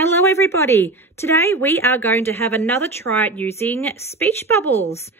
Hello everybody. Today we are going to have another try at using speech bubbles.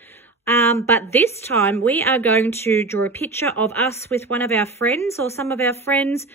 But this time we are going to draw a picture of us with one of our friends or some of our friends,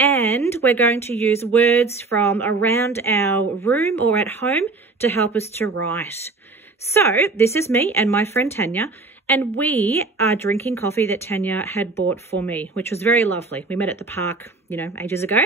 and we're going to use words from around our room or at home to help us to write. So this is me and my friend Tanya, and we are drinking coffee that Tanya had bought for me, which was very lovely. We met at the park, ages ago.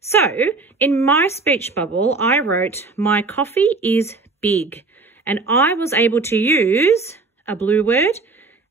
So in my speech bubble, I wrote, my coffee is big, and I was able to use a blue word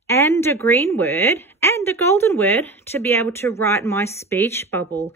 and a green word and a golden word to be able to write my speech bubble.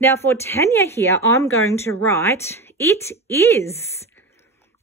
Now for Tanya here, I'm going to write, it is,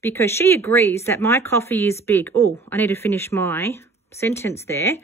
because she agrees that my coffee is big. Oh, I need to finish my sentence there.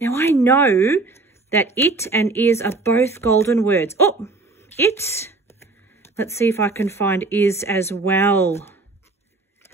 Now I know that it and is are both golden words. Oh, it. Let's see if I can find is as well.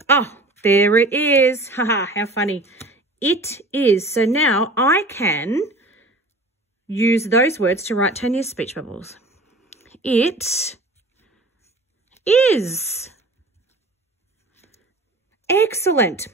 Oh, there it is. Haha, how funny. It is. So now I can use those words to write Tanya's speech bubbles. It is. Excellent.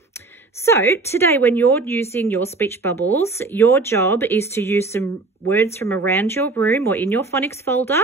So today when you're using your speech bubbles, your job is to use some words from around your room or in your phonics folder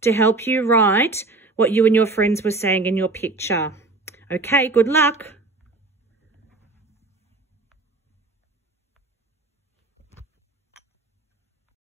to help you write what you and your friends were saying in your picture. Okay, good luck.